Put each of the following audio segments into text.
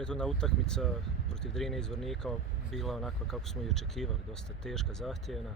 Prethodna utakmica protiv Drine iz Zvornika bila onakva kako smo i očekivali, dosta teška, zahtjevna,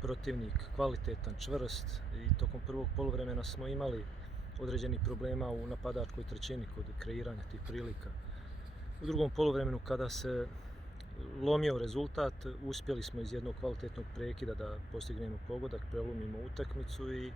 protivnik kvalitetan, čvrst i tokom prvog poluvremena smo imali određenih problema u napadačkoj trećini kod kreiranja tih prilika. U drugom poluvremenu kada se lomio rezultat, uspjeli smo iz jednog kvalitetnog prekida da postignemo pogodak, prelomimo utakmicu i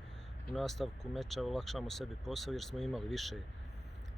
u nastavku meča olakšamo sebi posao jer smo imali više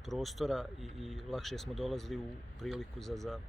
prostora i lakše smo dolazili u priliku za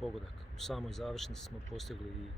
pogodak. U samoj završnici smo postigli i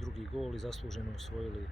drugi gol i zasluženo osvojili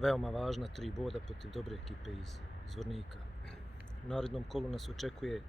veoma važna 3 boda protiv dobre ekipe iz Zvornika. U narednom kolu nas očekuje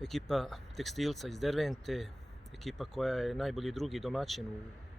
ekipa Tekstilca iz Dervente, ekipa koja je najbolji drugi domaćin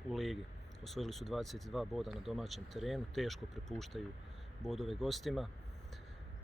u ligi. Osvojili su 22 boda na domaćem terenu, teško prepuštaju bodove gostima,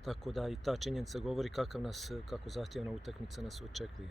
tako da i ta činjenica govori kako zahtjevna utakmica nas očekuje.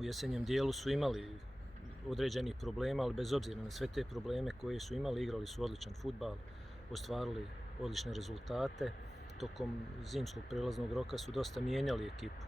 U jesenjem dijelu su imali određenih problema, ali bez obzira na sve te probleme koje su imali, igrali su odličan fudbal, ostvarili odlične rezultate. Tokom zimskog prelaznog roka su dosta mijenjali ekipu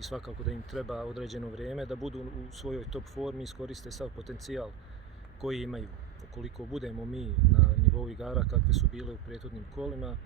i svakako da im treba određeno vrijeme da budu u svojoj top formi i iskoriste sav potencijal koji imaju. Ukoliko budemo mi na nivou igara kakve su bile u prethodnim kolima,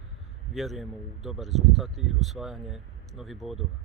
vjerujemo u dobar rezultat i osvajanje novih bodova.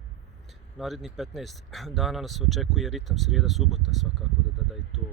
Narednih 15 dana nas očekuje ritam srijeda, subota, svakako da je to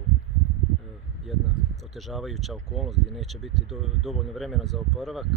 jedna otežavajuća okolnost gdje neće biti dovoljno vremena za oporavak.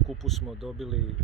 U kupu smo dobili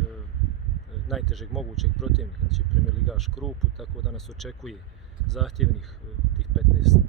najtežeg mogućeg protivnika, znači premijerligaš Krupu, tako da nas očekuje zahtjevnih tih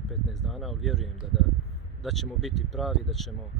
15 dana, ali vjerujem da ćemo biti pravi, da ćemo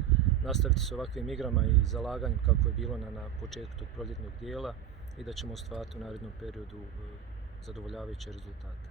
nastaviti s ovakvim igrama i zalaganjem kako je bilo na početku tog proljetnog dijela i da ćemo ostvariti u narednom periodu zadovoljavajuće rezultate.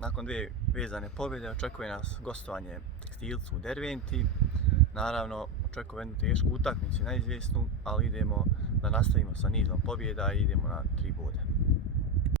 Nakon dvije vezane pobjede očekuje nas gostovanje Tekstilcu u Derventi. Naravno, očekuje jednu tešku utakmicu, neizvjesnu, ali idemo da nastavimo sa nizom pobjeda i idemo na 3 boda.